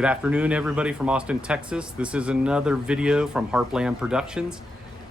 Good afternoon, everybody from Austin, Texas. This is another video from Heartland Productions.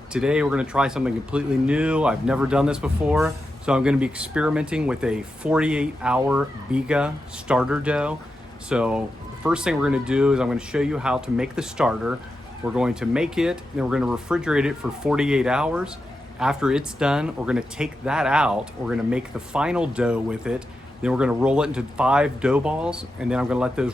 Today we're going to try something completely new. I've never done this before, so I'm going to be experimenting with a 48-hour Biga starter dough. So the first thing we're going to do is I'm going to show you how to make the starter. We're going to make it, then we're going to refrigerate it for 48 hours. After it's done, we're going to take that out. We're going to make the final dough with it. Then we're going to roll it into 5 dough balls, and then I'm going to let those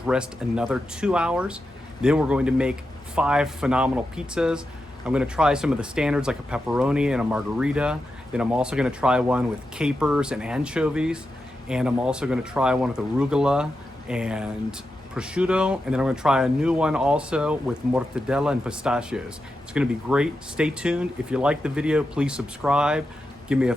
rest another 2 hours. Then we're going to make 5 phenomenal pizzas. I'm going to try some of the standards like a pepperoni and a margarita. Then I'm also going to try one with capers and anchovies. And I'm also going to try one with arugula and prosciutto. And then I'm going to try a new one also with mortadella and pistachios. It's going to be great. Stay tuned. If you like the video, please subscribe. Give me a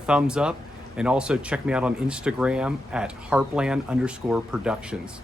thumbs up. And also check me out on Instagram at Heartland_Productions.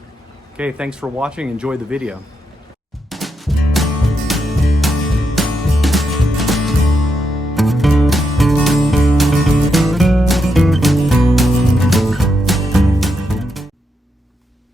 Okay, thanks for watching. Enjoy the video.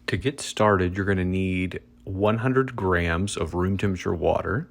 To get started, you're going to need 100 grams of room temperature water,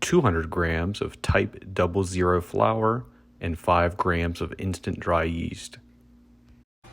200 grams of type 00 flour, and 5 grams of instant dry yeast. So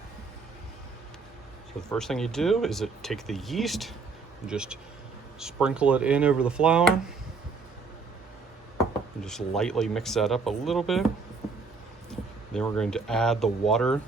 the first thing you do is take the yeast and just sprinkle it in over the flour and just lightly mix that up a little bit. Then we're going to add the water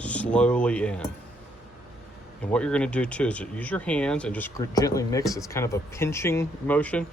slowly in. And what you're going to do too is use your hands and just gently mix. It's kind of a pinching motion.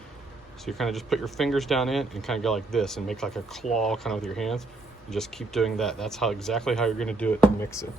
So you kind of just put your fingers down in and kind of go like this and make like a claw kind of with your hands. And just keep doing that. That's exactly how you're going to do it to mix it.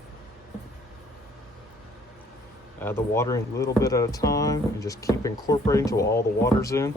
Add the water in a little bit at a time and just keep incorporating till all the water's in.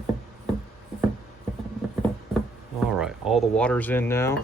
All right, all the water's in now.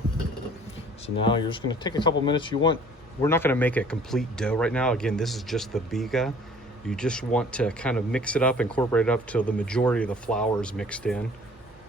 So now you're just going to take a couple minutes. We're not going to make a complete dough right now. Again, this is just the Biga. You just want to kind of mix it up, incorporate it up till the majority of the flour is mixed in.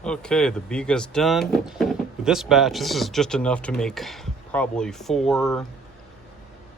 Okay, the Biga's done. With this batch, this is just enough to make probably 4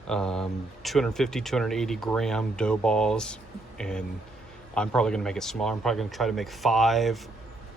250, 280 gram dough balls. And I'm probably gonna make it smaller. I'm probably gonna try to make 5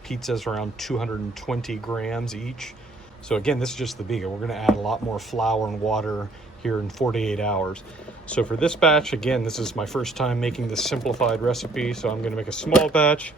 pizzas around 220 grams each. So again, this is just the Biga. We're gonna add a lot more flour and water here in 48 hours. So for this batch, again, this is my first time making this simplified recipe, so I'm gonna make a small batch.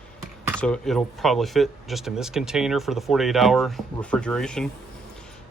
So it'll probably fit just in this container for the 48-hour refrigeration.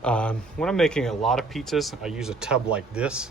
When I'm making a lot of pizzas, I use a tub like this.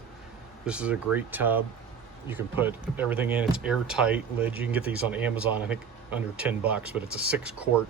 This is a great tub. You can put everything in. It's airtight lid. You can get these on Amazon, I think under 10 bucks, but it's a 6-quart.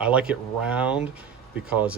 I like it round because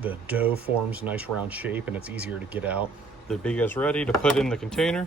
the dough forms a nice round shape and it's easier to get out. The Biga's ready to put in the container.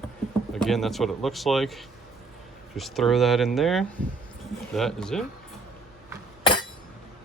Again, that's what it looks like. Just throw that in there. That is it.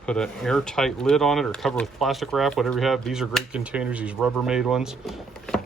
Put an airtight lid on it or cover with plastic wrap, whatever you have. These are great containers, these Rubbermaid ones.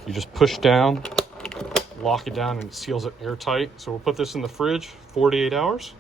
You just push down, lock it down, and it seals it airtight. So we'll put this in the fridge 48 hours.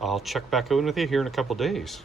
I'll check back in with you here in a couple days.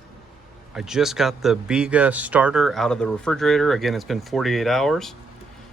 I just got the Biga starter out of the refrigerator. Again, it's been 48 hours.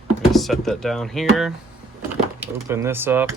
I'm gonna set that down here. Open this up.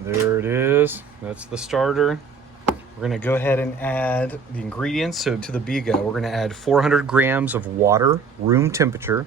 There it is. That's the starter. We're gonna go ahead and add the ingredients. So to the Biga, we're gonna add 400 grams of water, room temperature.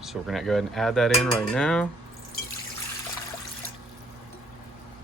So we're gonna go ahead and add that in right now.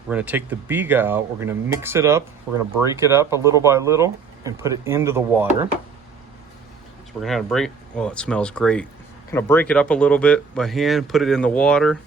We're gonna take the Biga out. We're gonna mix it up. We're gonna break it up a little by little and put it into the water. So we're gonna have to break, well, it smells great. Kind of break it up a little bit by hand, put it in the water.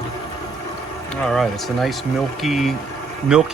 All right, it's a nice milky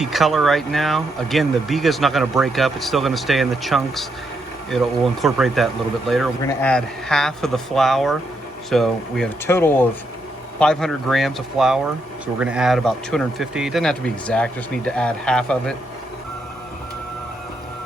color right now. Again, the Biga's not gonna break up. It's still gonna stay in the chunks. We'll incorporate that a little bit later. We're gonna add half of the flour. So we have a total of 500 grams of flour. So we're gonna add about 250. It doesn't have to be exact, just need to add half of it.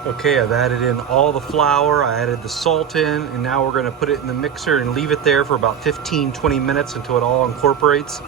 Okay, I've added in all the flour, I added the salt in, and now we're gonna put it in the mixer and leave it there for about 15, 20 minutes until it all incorporates.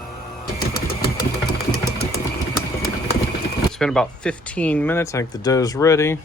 It's been about 15 minutes. I think the dough's ready.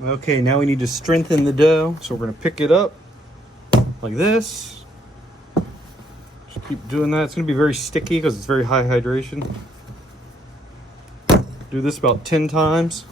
Okay, now we need to strengthen the dough. So we're gonna pick it up like this. Just keep doing that. It's gonna be very sticky because it's very high hydration. Do this about 10 times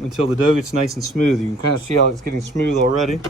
until the dough gets nice and smooth. You can kind of see how it's getting smooth already.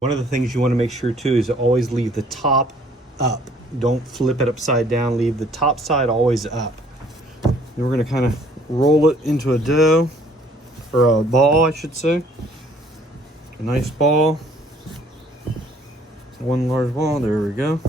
One of the things you want to make sure too is to always leave the top up. Don't flip it upside down. Leave the top side always up. Then we're going to kind of roll it into a dough, or a ball, I should say. A nice ball. One large ball. There we go.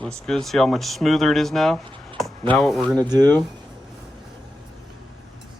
Looks good. See how much smoother it is now? Now what we're going to do,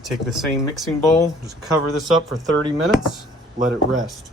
take the same mixing bowl, just cover this up for 30 minutes. Let it rest.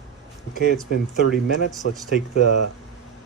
Okay, it's been 30 minutes. Let's take the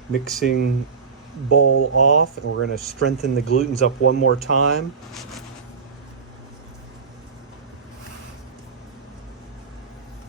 mixing bowl off and we're going to strengthen the glutens up one more time.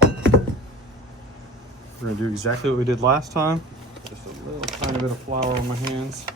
We're going to do exactly what we did last time. Just a little tiny bit of flour on my hands.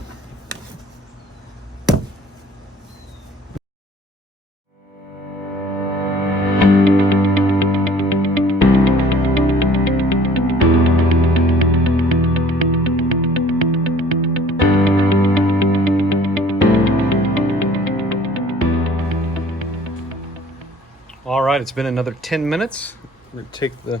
All right, it's been another 10 minutes. We're gonna take the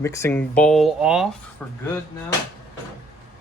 mixing bowl off for good now.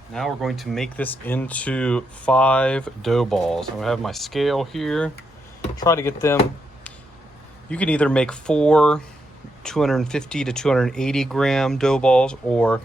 Now we're going to make this into 5 dough balls. I have my scale here. Try to get them, you can either make 4 250 to 280 gram dough balls, or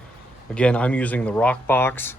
again, I'm using the roccbox.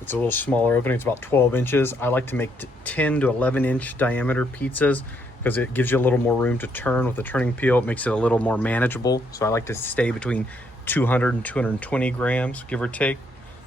It's a little smaller opening, it's about 12 inches. I like to make 10 to 11 inch diameter pizzas because it gives you a little more room to turn with the turning peel. It makes it a little more manageable. So I like to stay between 200 and 220 grams, give or take.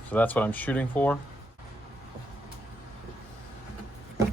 So that's what I'm shooting for. All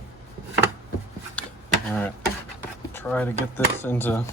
right, try to get this into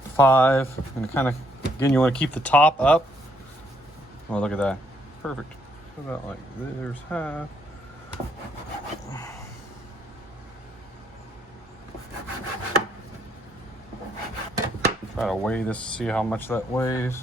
5. And kind of, again, you want to keep the top up. Oh, look at that. Perfect. About like there's half. Try to weigh this, see how much that weighs.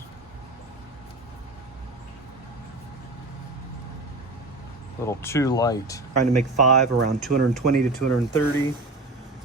A little too light. Trying to make 5 around 220 to 230.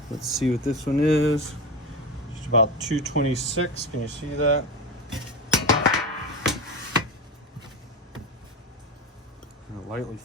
Let's see what this one is. Just about 226. Can you see that? Lightly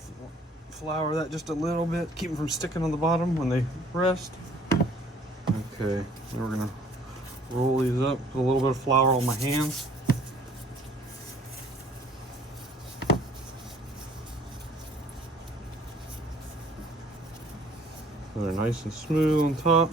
flour that just a little bit, keep them from sticking on the bottom when they rest. Okay, then we're gonna roll these up, put a little bit of flour on my hands. So they're nice and smooth on top.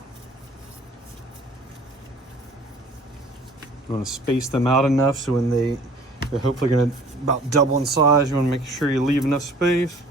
You want to space them out enough so when they're hopefully going to about double in size. You want to make sure you leave enough space.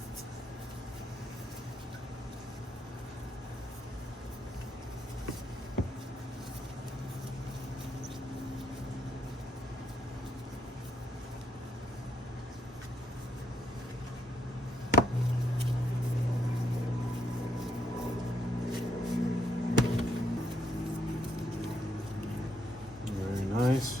Very nice.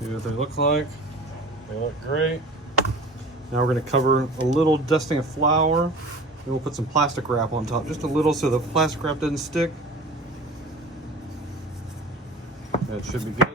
See what they look like. They look great. Now we're going to cover a little dusting of flour. And we'll put some plastic wrap on top, just a little so the plastic wrap doesn't stick. That should be good.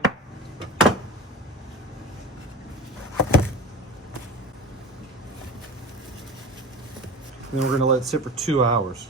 Then we're going to let it sit for 2 hours.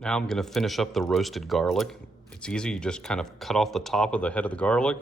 Now I'm going to finish up the roasted garlic. It's easy, you just kind of cut off the top of the head of the garlic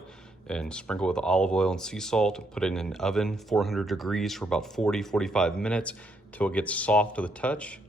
and sprinkle with olive oil and sea salt, put it in an oven, 400 degrees for about 40-45 minutes till it gets soft to the touch.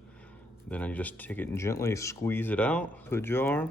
Then you just take it and gently squeeze it out to a jar.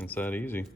It's that easy.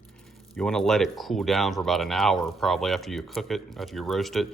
You want to let it cool down for about an hour probably after you cook it, after you roast it,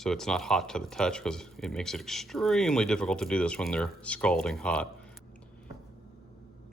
so it's not hot to the touch, because it makes it extremely difficult to do this when they're scalding hot.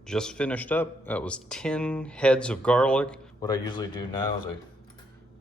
Just finished up. That was 10 heads of garlic. What I usually do now is I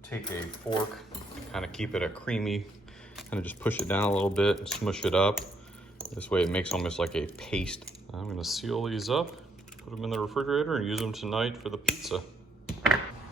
take a fork, kind of keep it a creamy, kind of just push it down a little bit and smush it up. This way it makes almost like a paste. I'm gonna seal these up, put them in the refrigerator, and use them tonight for the pizza.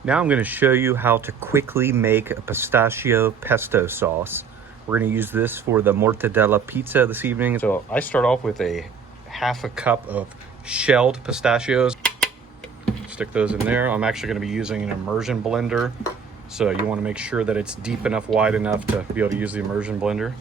Now I'm gonna show you how to quickly make a pistachio pesto sauce. We're gonna use this for the mortadella pizza this evening. So I start off with a half a cup of shelled pistachios. Stick those in there. I'm actually gonna be using an immersion blender. So you wanna make sure that it's deep enough, wide enough to be able to use the immersion blender.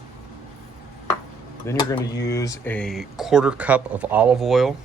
Then you're gonna use a 1/4 cup of olive oil.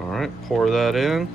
All right, pour that in.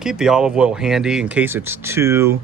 Keep the olive oil handy in case it's too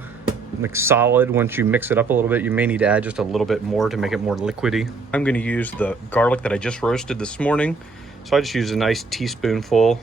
solid. Once you mix it up a little bit, you may need to add just a little bit more to make it more liquidy. I'm gonna use the garlic that I just roasted this morning. So I just use a nice teaspoonful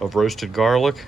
of roasted garlic.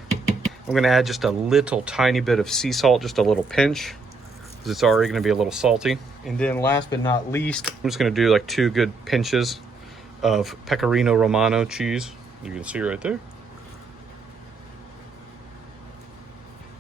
I'm gonna add just a little tiny bit of sea salt, just a little pinch, because it's already gonna be a little salty. And then last but not least, I'm just gonna do like 2 good pinches of pecorino romano cheese. You can see right there.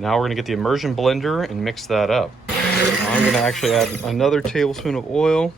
Now we're gonna get the immersion blender and mix that up. I'm gonna actually add another tablespoon of oil.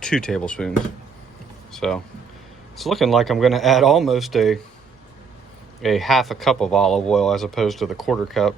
2 tablespoons. So it's looking like I'm gonna add almost a half a cup of olive oil as opposed to the 1/4 cup.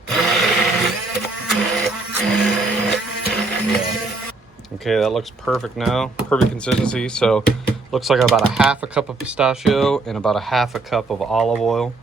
Yeah. Okay, that looks perfect now. Perfect consistency. So looks like about a half a cup of pistachio and about a half a cup of olive oil,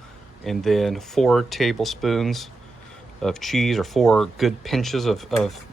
and then 4 tablespoons of cheese, or 4 good pinches of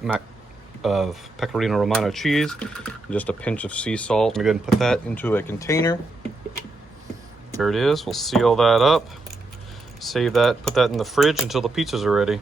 pecorino romano cheese, and just a pinch of sea salt. I'm going to put that into a container. There it is. We'll seal that up, save that, put that in the fridge until the pizzas are ready.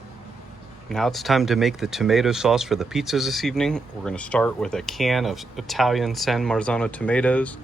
Now it's time to make the tomato sauce for the pizzas this evening. We're going to start with a can of Italian San Marzano tomatoes.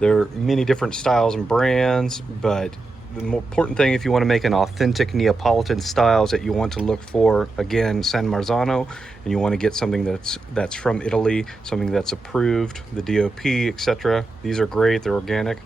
There are many different styles and brands, but the more important thing, if you want to make an authentic Neapolitan style, is that you want to look for, again, San Marzano, and you want to get something that's from Italy, something that's approved, the DOP, etc. These are great, they're organic.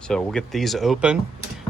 So we'll get these open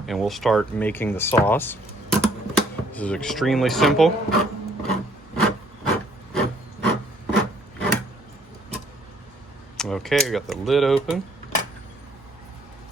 and we'll start making the sauce. This is extremely simple. Okay, we got the lid open.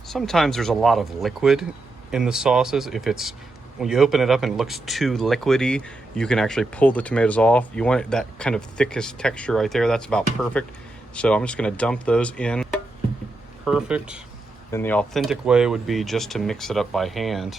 Sometimes there's a lot of liquid in the sauces. If it's, when you open it up and it looks too liquidy, you can actually pull the tomatoes off. You want that kind of thickest texture right there. That's about perfect. So I'm just going to dump those in. Perfect. And the authentic way would be just to mix it up by hand.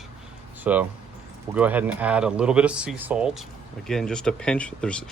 So we'll go ahead and add a little bit of sea salt. Again, just a pinch. There's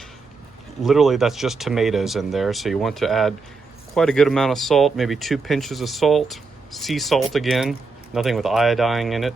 literally, that's just tomatoes in there. So you want to add quite a good amount of salt, maybe 2 pinches of salt. Sea salt again, nothing with iodine in it.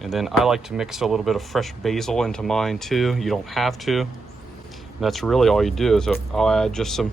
And then I like to mix a little bit of fresh basil into mine too. You don't have to. And that's really all you do. So I'll add just some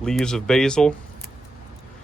leaves of basil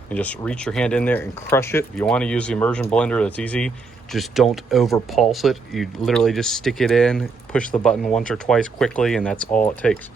and just reach your hand in there and crush it. If you want to use the immersion blender, that's easy. Just don't over pulse it. You literally just stick it in, push the button once or twice quickly, and that's all it takes.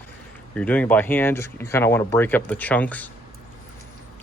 If you're doing it by hand, just you kind of want to break up the chunks.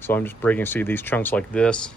So I'm just breaking, see these chunks like this.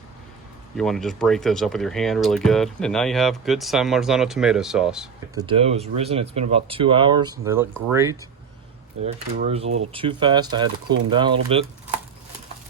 You want to just break those up with your hand really good. And now you have good San Marzano tomato sauce. The dough is risen. It's been about 2 hours. They look great. They actually rose a little too fast. I had to cool them down a little bit.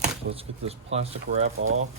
So let's get this plastic wrap off.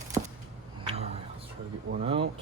All right, let's try to get one out.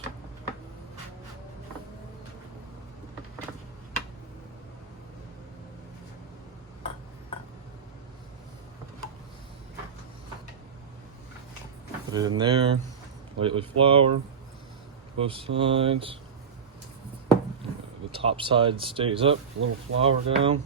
Put it in there, lightly flour, both sides. The top side stays up, a little flour down.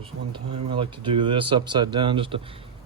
Just one time I like to do this upside down just to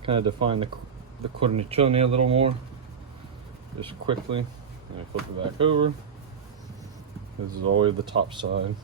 kind of define the cornicione a little more. Just quickly. And I flip it back over. This is always the top side.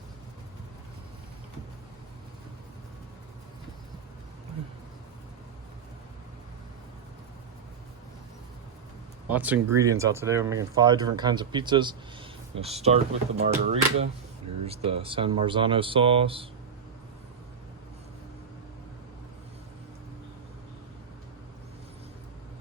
Lots of ingredients out today. We're making 5 different kinds of pizzas. I'm gonna start with the margarita. Here's the San Marzano sauce.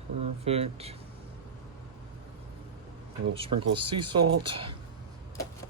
Perfect. A little sprinkle of sea salt.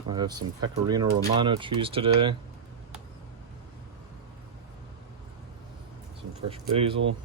I have some pecorino romano cheese today. Some fresh basil.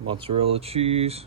Mozzarella cheese.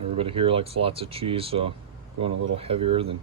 Everybody here likes lots of cheese, so going a little heavier than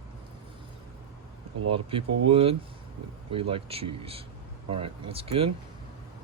a lot of people would. But we like cheese. All right, that's good.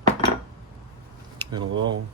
And a little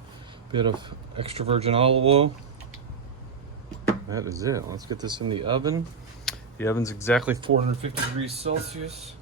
bit of extra virgin olive oil. That is it. Let's get this in the oven. The oven's exactly 450 degrees Celsius.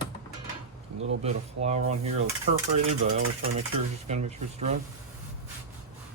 A little bit of flour on here, it's perforated, but I always try to make sure, just gotta make sure it's dry.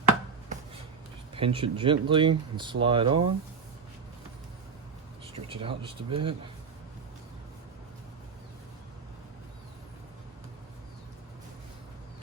Just pinch it gently and slide on. Stretch it out just a bit.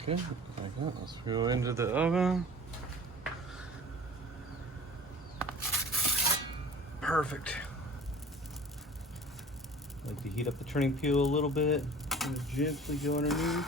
Okay, like that. Let's go into the oven. Perfect. I like to heat up the turning peel a little bit and gently go underneath.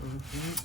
Perfect.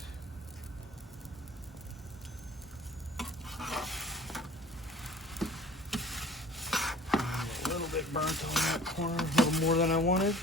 A little bit burnt on that corner, a little more than I wanted.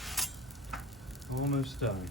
Almost done.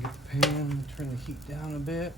Get the pan, turn the heat down a bit.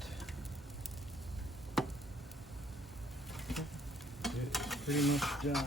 It is pretty much done.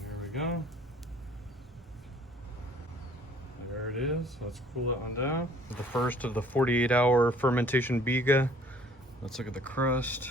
There we go. There it is. Let's cool that one down. The first of the 48-hour fermentation Biga. Let's look at the crust.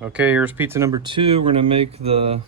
Okay, here's pizza number 2. We're gonna make the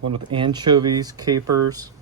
one with anchovies, capers.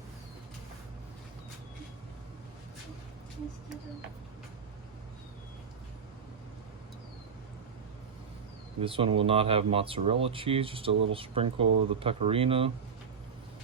This one will not have mozzarella cheese, just a little sprinkle of the pecorino,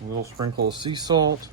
a little sprinkle of sea salt,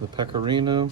the pecorino,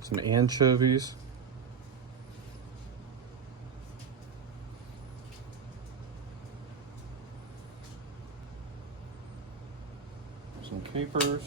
some anchovies, some capers,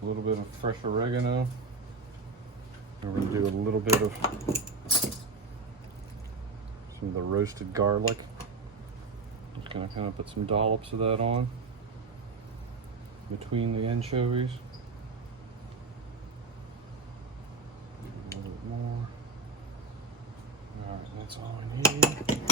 a little bit of fresh oregano. And we're going to do a little bit of some of the roasted garlic. Just going to kind of put some dollops of that on between the anchovies. A little bit more. Alright, that's all I need.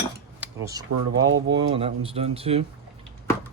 A little squirt of olive oil, and that one's done too. Alright,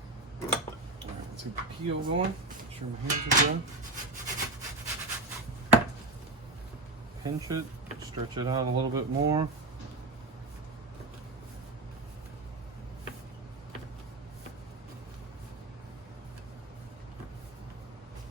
let's get the peel going. Make sure my hands are done. Pinch it, stretch it out a little bit more.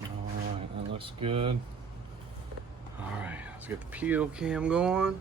Alright, that looks good. Alright, let's get the peel cam going.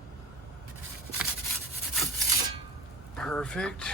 Perfect.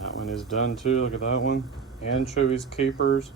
That one is done too. Look at that one. Anchovies, capers,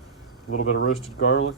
a little bit of roasted garlic.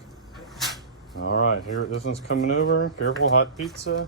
All right, here, this one's coming over. Careful, hot pizza.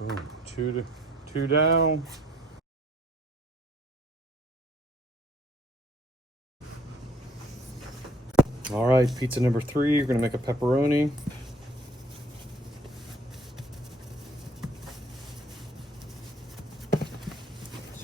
Boom, two down. All right, pizza number 3. You're gonna make a pepperoni.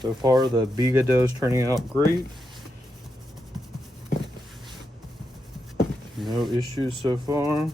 So far, the Biga dough is turning out great. No issues so far.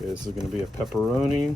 Okay, this is going to be a pepperoni.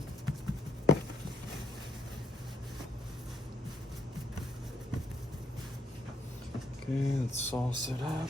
Okay, let's sauce it up.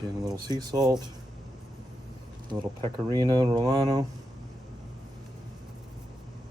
Again, a little sea salt, a little pecorino romano.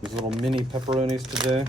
These little mini pepperonis today.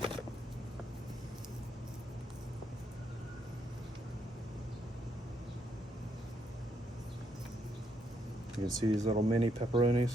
You can see these little mini pepperonis.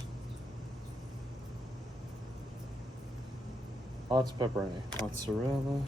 Lots of pepperoni. Mozzarella.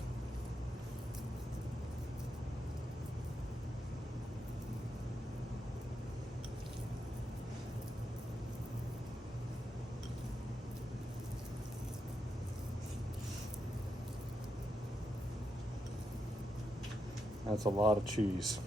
That's a lot of cheese.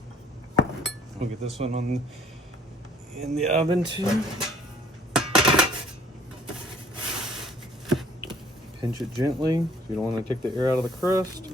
We'll get this one in the oven too. Pinch it gently, so you don't want to take the air out of the crust.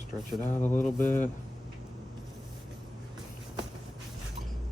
Stretch it out a little bit.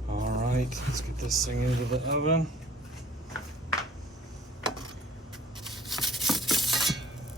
All right, let's get this thing into the oven.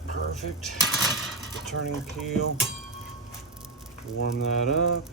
Perfect. The turning peel. Warm that up.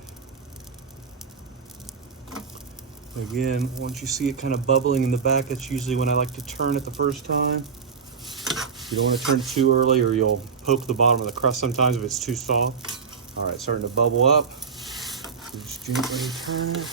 Again, once you see it kind of bubbling in the back, that's usually when I like to turn it the first time. You don't want to turn it too early or you'll poke the bottom of the crust sometimes if it's too soft. All right, starting to bubble up. Just gently turn it.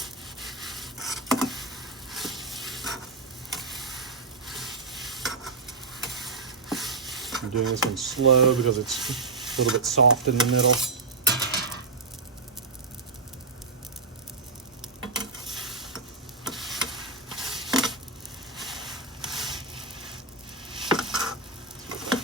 I'm doing this one slow because it's a little bit soft in the middle.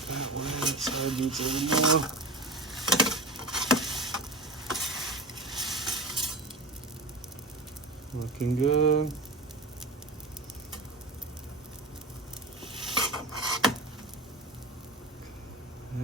That way, that side needs a little more. Looking good.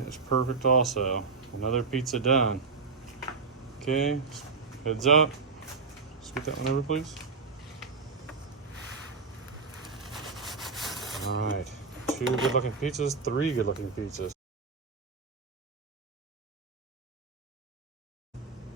It's perfect also. Another pizza done. Okay, heads up. Scoot that one over, please. All right, 2 good looking pizzas, 3 good looking pizzas.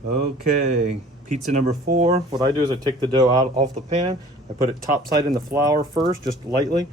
Okay, pizza number 4. What I do is I take the dough out off the pan. I put it top side in the flour first, just lightly.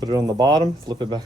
Put it on the bottom, flip it back.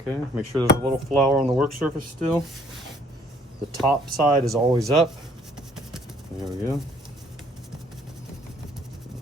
Okay, make sure there's a little flour on the work surface still. The top side is always up. There we go.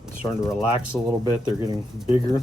It's starting to relax a little bit. They're getting bigger.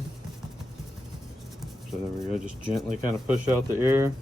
So there we go, just gently kind of push out the air.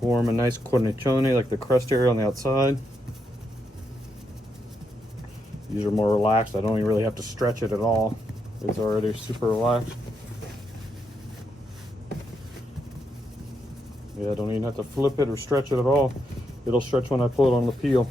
Form a nice cornicione, like the crust area on the outside. These are more relaxed. I don't even really have to stretch it at all. It's already super relaxed. Yeah, I don't even have to flip it or stretch it at all. It'll stretch when I pull it on the peel.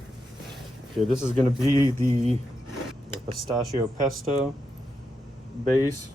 Okay, this is going to be the pistachio pesto base.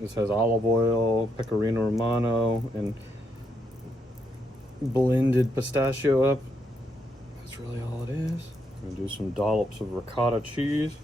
This has olive oil, pecorino romano, and blended pistachio up. That's really all it is. I'm going to do some dollops of ricotta cheese.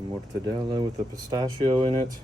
Mortadella with the pistachio in it.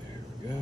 There we go.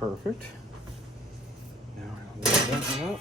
Perfect. Now we're going to load that one up.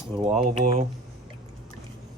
A little olive oil.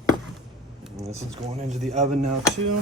And this is going into the oven now too.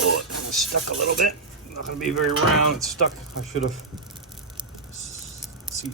Oh, it's stuck a little bit. Not gonna be very round. It's stuck. I should have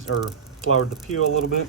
or floured the peel a little bit.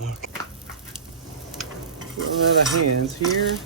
Okay. Running out of hands here.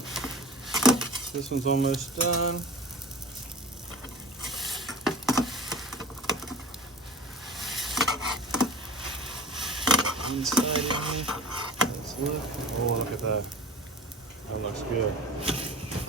This one's almost done. Inside in here. Let's look. Oh, look at that. That looks good.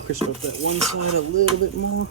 Crisp up that one side a little bit more.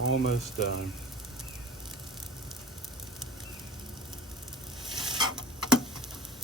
Almost done.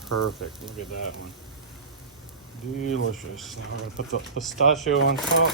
Perfect. Look at that one. Delicious. Now we're going to put the pistachio on top.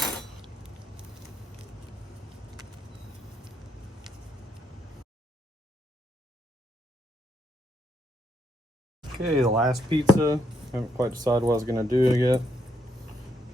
Okay, the last pizza. Haven't quite decided what I was going to do yet.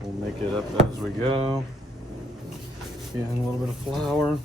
We'll make it up as we go. Again, a little bit of flour.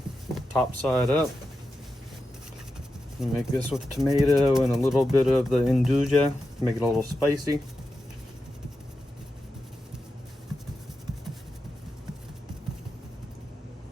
Top side up. Make this with tomato and a little bit of the Nduja. Make it a little spicy.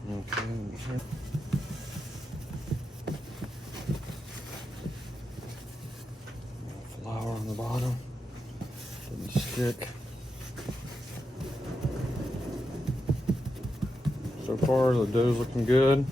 Okay. Flour on the bottom. Didn't stick. So far, the dough's looking good.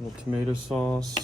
A little tomato sauce.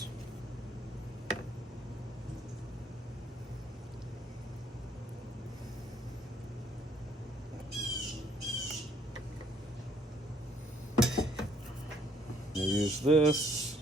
Use this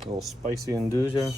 a little spicy Nduja.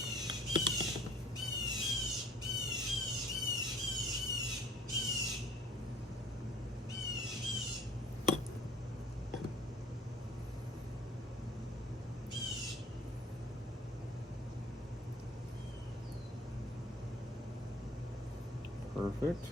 Perfect.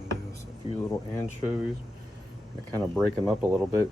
And do a few little anchovies. I kind of break them up a little bit.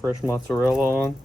Fresh mozzarella on.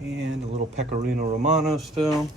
And a little pecorino romano still.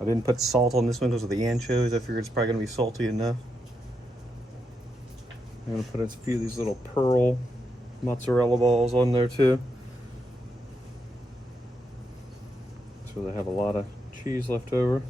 I didn't put salt on this one because of the anchovies. I figured it's probably going to be salty enough. I'm going to put a few of these little pearl mozzarella balls on there too. So they have a lot of cheese left over.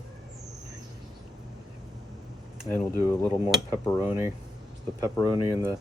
And we'll do a little more pepperoni. The pepperoni and the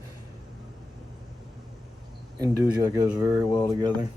Nduja goes very well together.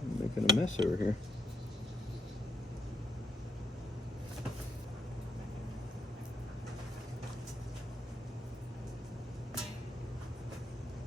I'm making a mess over here.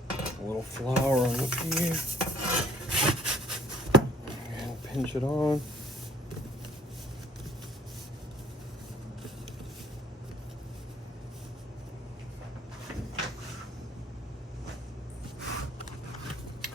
A little flour on the here. And pinch it on.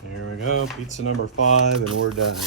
Here we go, pizza number 5, and we're done.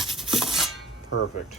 Perfect.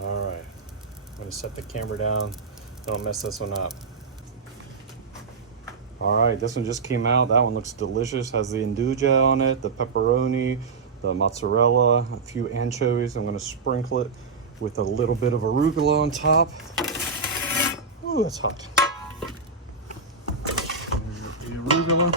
All right, I'm gonna set the camera down. Don't mess this one up. All right, this one just came out. That one looks delicious. Has the Nduja on it, the pepperoni, the mozzarella, a few anchovies. I'm gonna sprinkle it with a little bit of arugula on top. Ooh, that's hot. The arugula.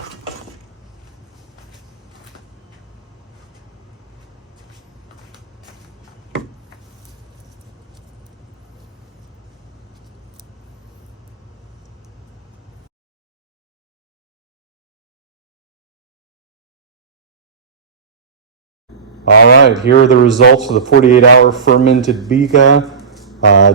All right, here are the results of the 48-hour fermented Biga.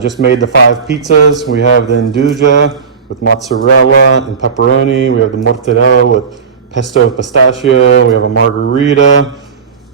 Just made the 5 pizzas. We have the Nduja with mozzarella and pepperoni. We have the mortadella with pesto and pistachio. We have a margarita.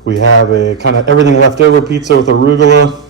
We have a kind of everything leftover pizza with arugula.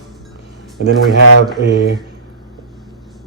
And then we have a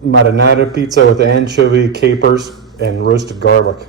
marinara pizza with anchovy, capers, and roasted garlic.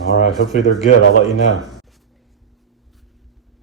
All right, hopefully they're good. I'll let you know.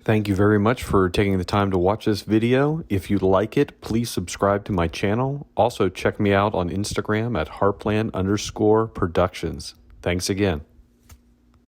Thank you very much for taking the time to watch this video. If you like it, please subscribe to my channel. Also, check me out on Instagram at Heartland_Productions. Thanks again.